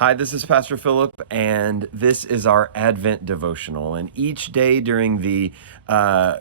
Hi, this is Pastor Philip, and this is our Advent devotional. And each day during the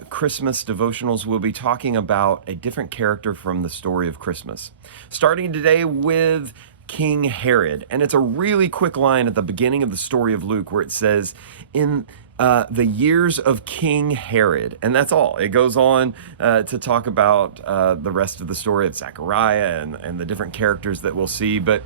Christmas devotionals, we'll be talking about a different character from the story of Christmas. Starting today with King Herod. And it's a really quick line at the beginning of the story of Luke where it says, in the years of King Herod. And that's all. It goes on to talk about the rest of the story of Zechariah and the different characters that we'll see. But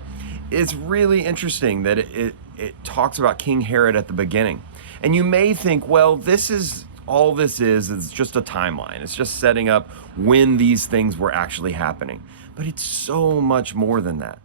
it's really interesting that it talks about King Herod at the beginning. And you may think, well, this is all this is just a timeline. It's just setting up when these things were actually happening. But it's so much more than that.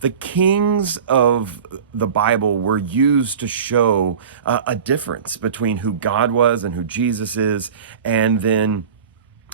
The kings of the Bible were used to show a difference between who God was and who Jesus is, and then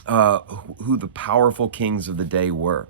who the powerful kings of the day were.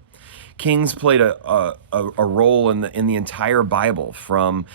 Kings played a role in the entire Bible. From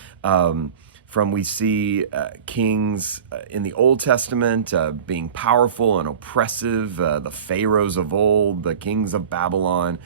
we see kings in the Old Testament being powerful and oppressive, the pharaohs of old, the kings of Babylon,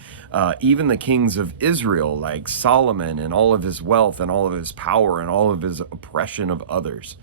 even the kings of Israel like Solomon and all of his wealth and all of his power and all of his oppression of others.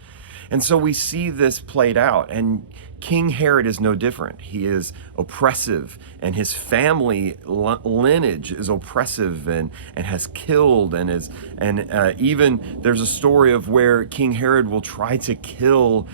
And so we see this played out, and King Herod is no different. He is oppressive, and his family lineage is oppressive and has killed even there's a story of where King Herod will try to kill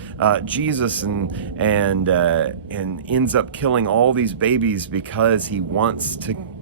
Jesus and ends up killing all these babies because he wants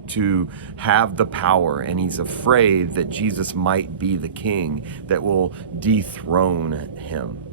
to have the power, and he's afraid that Jesus might be the king that will dethrone him.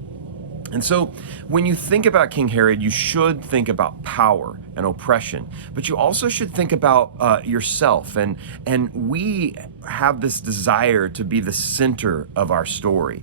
And so when you think about King Herod, you should think about power and oppression, but you also should think about yourself. And we have this desire to be the center of our story.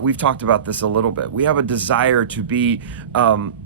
We've talked about this a little bit. We have a desire to be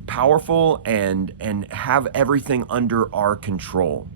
powerful and have everything under our control.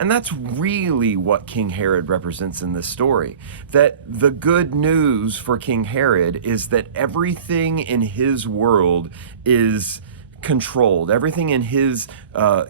And that's really what King Herod represents in this story. That the good news for King Herod is that everything in his world is controlled. Everything in his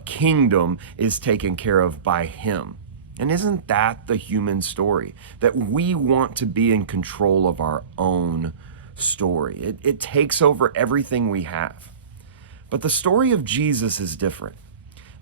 kingdom is taken care of by him. And isn't that the human story? That we want to be in control of our own story. It takes over everything we have. But the story of Jesus is different.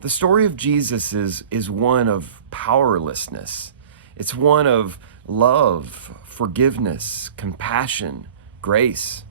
The story of Jesus is one of powerlessness. It's one of love, forgiveness, compassion, grace.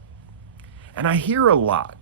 And I hear a lot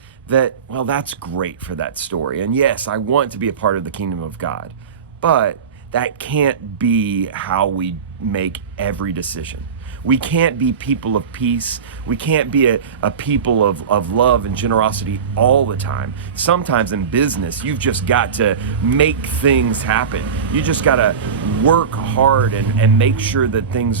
that, well, that's great for that story. And yes, I want to be a part of the kingdom of God. But that can't be how we make every decision. We can't be people of peace. We can't be a people of love and generosity all the time. Sometimes in business, you've just got to make things happen. You just got to work hard and make sure that things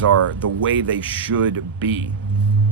are the way they should be.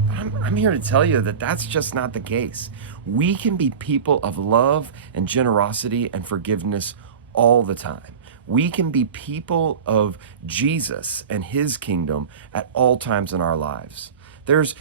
I'm here to tell you that that's just not the case. We can be people of love and generosity and forgiveness all the time. We can be people of Jesus and his kingdom at all times in our lives. There's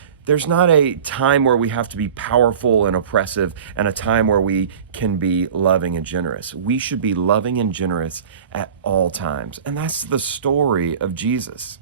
not a time where we have to be powerful and oppressive and a time where we can be loving and generous. We should be loving and generous at all times. And that's the story of Jesus.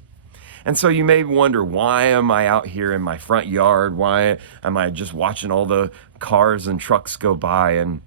And so you may wonder, why am I out here in my front yard? Why am I just watching all the cars and trucks go by? And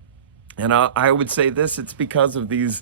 I would say this, it's because of these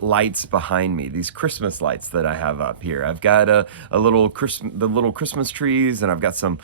lights behind me, these Christmas lights that I have up here. I've got the little Christmas trees, and I've got some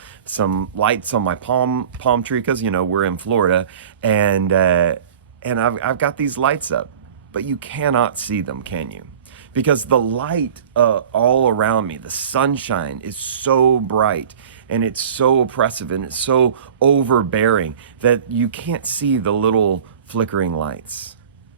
lights on my palm tree because, we're in Florida, and I've got these lights up, but you cannot see them, can you? Because the light all around me, the sunshine is so bright, and it's so oppressive, and it's so overbearing that you can't see the little flickering lights.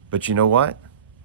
But you know what?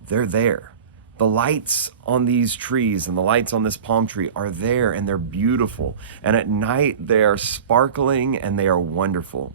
They're there. The lights on these trees and the lights on this palm tree are there, and they're beautiful. And at night they are sparkling and they are wonderful.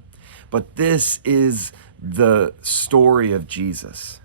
But this is the story of Jesus.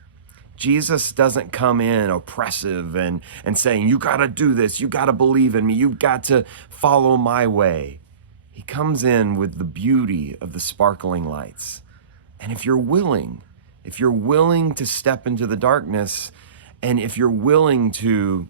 Jesus doesn't come in oppressive and saying, you got to do this, you got to believe in me, you've got to follow my way. He comes in with the beauty of the sparkling lights. And if you're willing to step into the darkness, and if you're willing to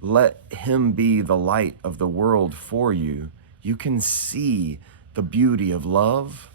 let him be the light of the world for you, you can see the beauty of love,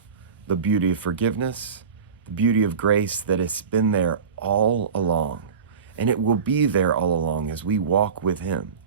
the beauty of forgiveness, the beauty of grace that has been there all along. And it will be there all along as we walk with him.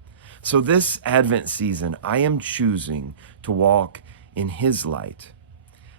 So this Advent season, I am choosing to walk in his light,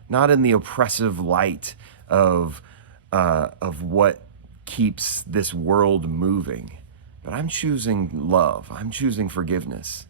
not in the oppressive light of what keeps this world moving, but I'm choosing love. I'm choosing forgiveness.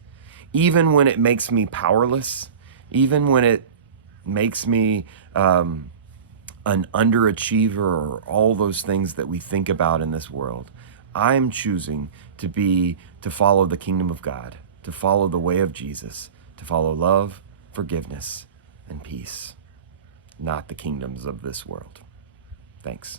Even when it makes me powerless, even when it makes me an underachiever or all those things that we think about in this world, I'm choosing to follow the kingdom of God, to follow the way of Jesus, to follow love, forgiveness, and peace, not the kingdoms of this world. Thanks.